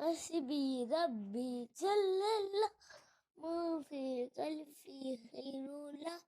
حسبي ربي جل الله ما في قلبي خير الله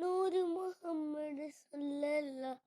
نور محمد صلى الله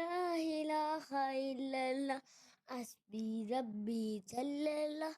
لا إله إلا الله حسبي ربي جل الله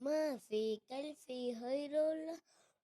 ما في قلبي خير الله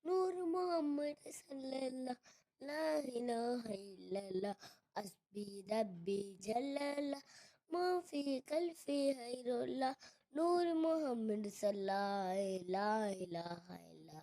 نور محمد صلى الله لا إله إلا الله حسبي ربي جل الله ما في قلبي خير الله نور محمد صلى الله لا إله إلا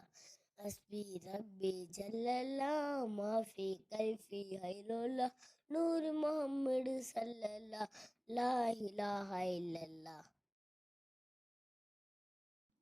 حسبي ربي جل الله ما في قلبي خير الله نور محمد صلى الله لا إله إلا الله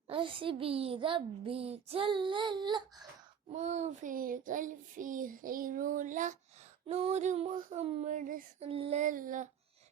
حسبي ربي جل الله ما في قلبي خير الله نور محمد صلى الله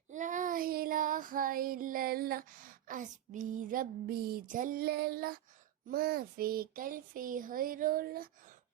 لا إله إلا الله حسبي ربي جل الله ما في قلبي خير الله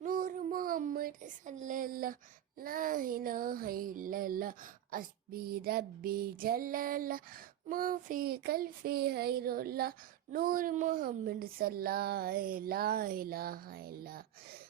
نور محمد صلى الله لا إله إلا الله حسبي ربي جل الله ما في قلبي خير الله نور محمد صلى الله لا إله إلا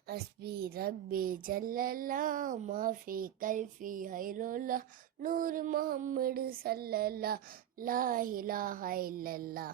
حسبي ربي جل الله ما في قلبي خير الله نور محمد صلى الله لا إله إلا الله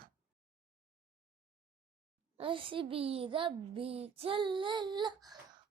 حسبي ربي جل الله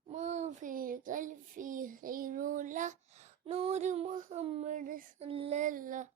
ما في قلبي خير الله نور محمد صلى الله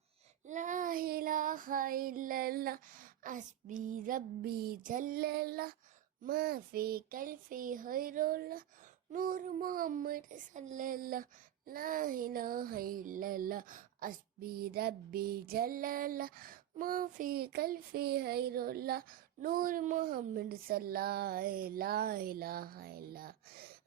لا إله إلا الله حسبي ربي جل الله ما في قلبي خير الله نور محمد صلى الله لا إله إلا الله حسبي ربي جل الله ما في قلبي خير الله نور محمد صلى الله لا إله إلا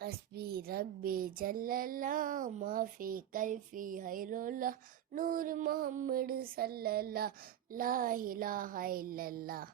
حسبي ربي جل الله ما في قلبي خير الله نور محمد صلى الله لا إله إلا الله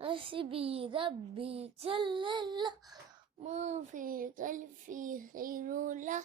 حسبي ربي جل الله ما في قلبي خير الله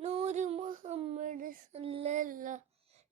نور محمد صلى الله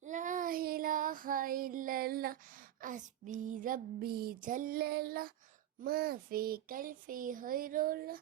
لا إله إلا الله حسبي ربي جل الله ما في قلبي خير الله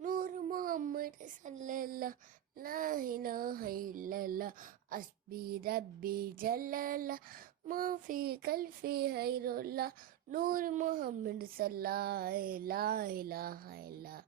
نور محمد صلى الله لا إله إلا الله حسبي ربي جل الله ما في قلبي خير الله نور محمد صلى الله لا إله إلا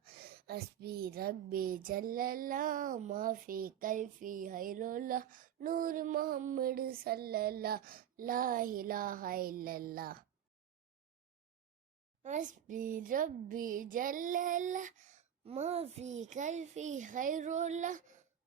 حسبي ربي جل الله ما في قلبي خير الله نور محمد صلى الله لا إله إلا الله حسبي ربي جل الله ما في قلبي خير الله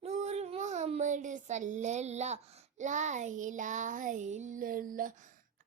نور محمد صلى الله لا إله إلا الله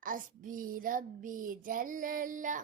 حسبي ربي جل الله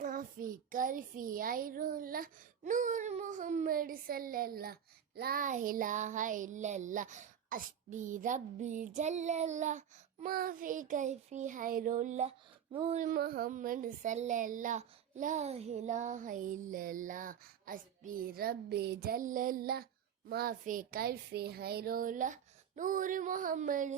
ما في قلبي خير الله نور محمد صلى الله لا إله إلا الله حسبي ربي جل الله ما في قلبي خير الله نور محمد صلى الله لا إله إلا الله حسبي ربي جل الله ما في قلبي خير الله نور محمد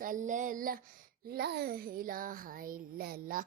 صلى الله لا إله إلا الله